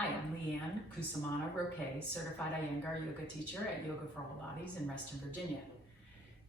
Hi, I'm Leanne Kusamana Roque, Certified Iyengar Yoga Teacher at Yoga for All Bodies in Reston, Virginia.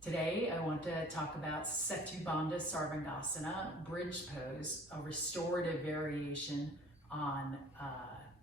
Today, I want to talk about Setu Bandha Sarvangasana, bridge pose, a restorative variation on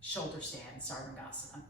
shoulder stand Sarvangasana.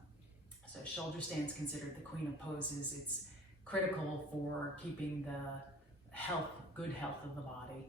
So shoulder stand is considered the queen of poses. It's critical for keeping the good health of the body.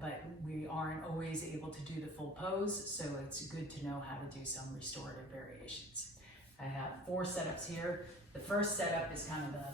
But we aren't always able to do the full pose, so it's good to know how to do some restorative variations. I have 4 setups here. The first setup is kind of the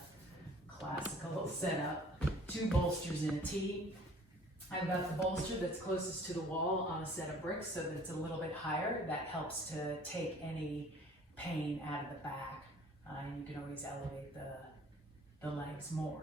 classical setup, 2 bolsters in a T. I've got the bolster that's closest to the wall on a set of bricks so that it's a little bit higher. That helps to take any pain out of the back. You can always elevate the legs more.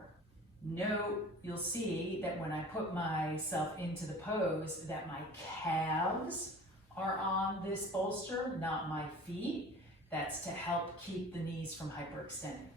Note, you'll see that when I put myself into the pose that my calves are on this bolster, not my feet. That's to help keep the knees from hyperextending.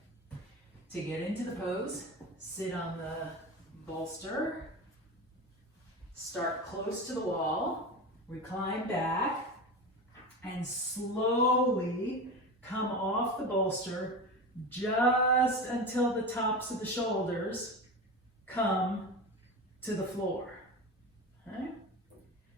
To get into the pose, sit on the bolster, start close to the wall, recline back, and slowly come off the bolster just until the tops of the shoulders come to the floor. Okay?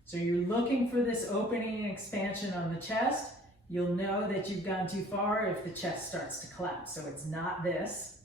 So you're looking for this opening and expansion on the chest. You'll know that you've gone too far if the chest starts to collapse. So it's not this,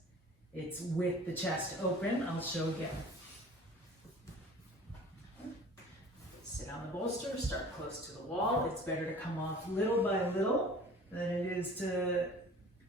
it's with the chest open. I'll show again. Sit on the bolster, start close to the wall. It's better to come off little by little than it is to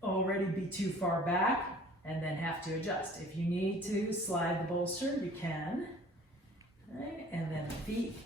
already be too far back and then have to adjust. If you need to slide the bolster, you can. Right? And then the feet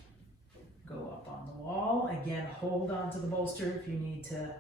go up on the wall. Again, hold on to the bolster if you need to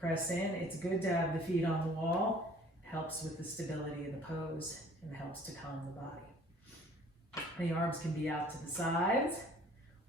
press in. It's good to have the feet on the wall. Helps with the stability of the pose and helps to calm the body. The arms can be out to the sides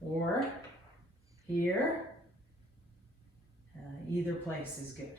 or here. Either place is good.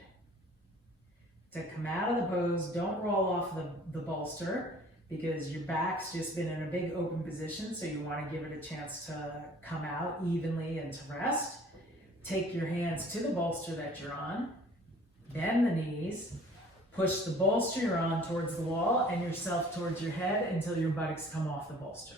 To come out of the pose, don't roll off the bolster because your back's just been in a big open position, so you want to give it a chance to come out evenly and to rest. Take your hands to the bolster that you're on, bend the knees, push the bolster you're on towards the wall and yourself towards your head until your buttocks come off the bolster.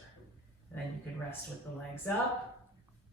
Then you can rest with the legs up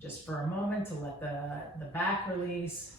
just for a moment to let the back release.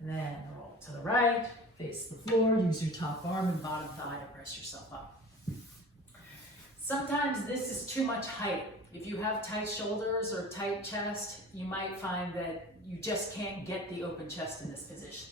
And then roll to the right, face the floor, use your top arm and bottom thigh to press yourself up. Sometimes this is too much height. If you have tight shoulders or tight chest, you might find that you just can't get the open chest in this position.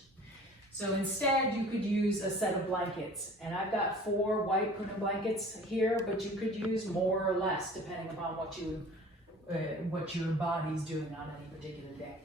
So instead, you could use a set of blankets. And I've got 4 white Puna blankets here, but you could use more or less depending upon what your body's doing on any particular day.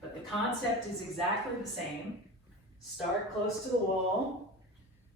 But the concept is exactly the same. Start close to the wall,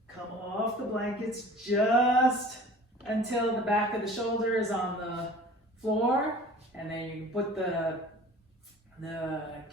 come off the blankets just until the back of the shoulder is on the floor, and then you put the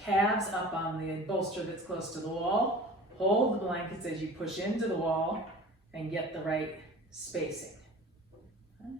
calves up on the bolster that's close to the wall. Hold the blankets as you push into the wall and get the right spacing. Okay.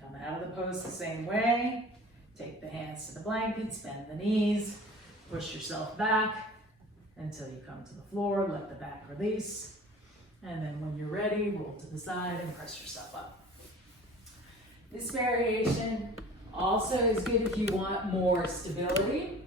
Come out of the pose the same way. Take the hands to the blankets, bend the knees, push yourself back until you come to the floor, let the back release. And then when you're ready, roll to the side and press yourself up. This variation also is good if you want more stability.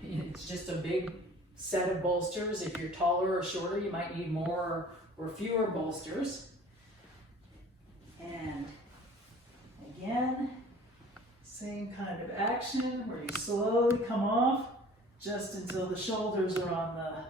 It's just a big set of bolsters. If you're taller or shorter, you might need more or fewer bolsters. And again, same kind of action where you slowly come off just until the shoulders are on the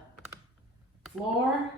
floor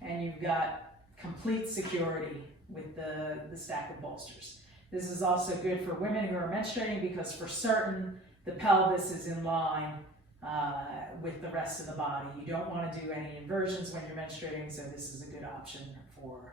and you've got complete security with the stack of bolsters. This is also good for women who are menstruating because for certain the pelvis is in line with the rest of the body. You don't want to do any inversions when you're menstruating, so this is a good option for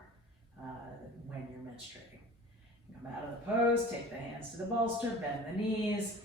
when you're menstruating. Come out of the pose, take the hands to the bolster, bend the knees,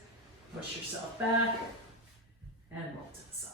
push yourself back, and roll to the side.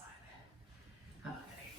Okay.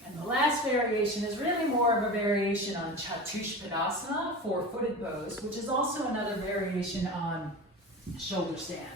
And the last variation is really more of a variation on Chatushpadasana, 4-footed pose, which is also another variation on shoulder stand.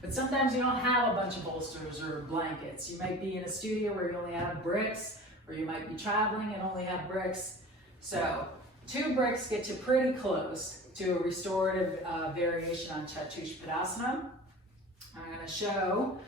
But sometimes you don't have a bunch of bolsters or blankets. You might be in a studio where you only have bricks, or you might be traveling and only have bricks. So 2 bricks get you pretty close to a restorative variation on Padasana. I'm going to show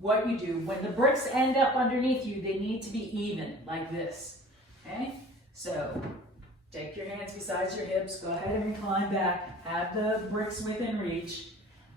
what you do. When the bricks end up underneath you, they need to be even, like this. Okay? So take your hands beside your hips, go ahead and recline back, have the bricks within reach.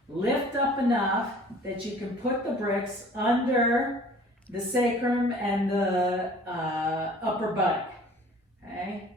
Lift up enough that you can put the bricks under the sacrum and the upper buttock. Okay?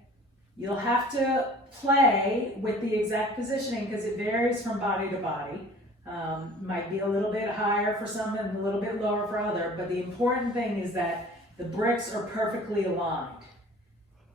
You'll have to play with the exact positioning because it varies from body to body. Might be a little bit higher for some and a little bit lower for other, but the important thing is that the bricks are perfectly aligned,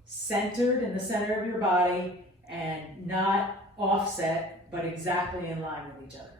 centered in the center of your body and not offset, but exactly in line with each other.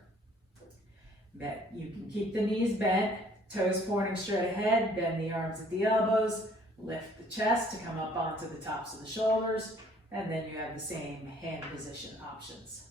That you can keep the knees bent, toes pointing straight ahead, bend the arms at the elbows, lift the chest to come up onto the tops of the shoulders, and then you have the same hand position options.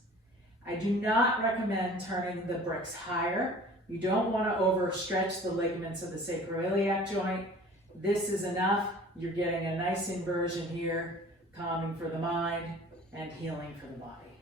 I do not recommend turning the bricks higher. You don't want to overstretch the ligaments of the sacroiliac joint. This is enough. You're getting a nice inversion here, calming for the mind and healing for the body.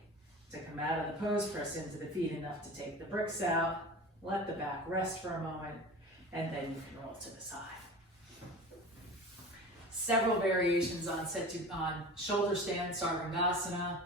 To come out of the pose, press into the feet enough to take the bricks out, let the back rest for a moment, and then you can roll to the side. Several variations on shoulder stand Sarvangasana,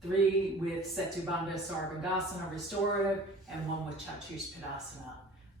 3 with Setu Bandha Sarvangasana Restorative, and 1 with Padasana.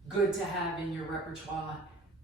Good to have in your repertoire,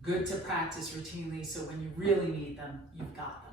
good to practice routinely, so when you really need them, you've got them.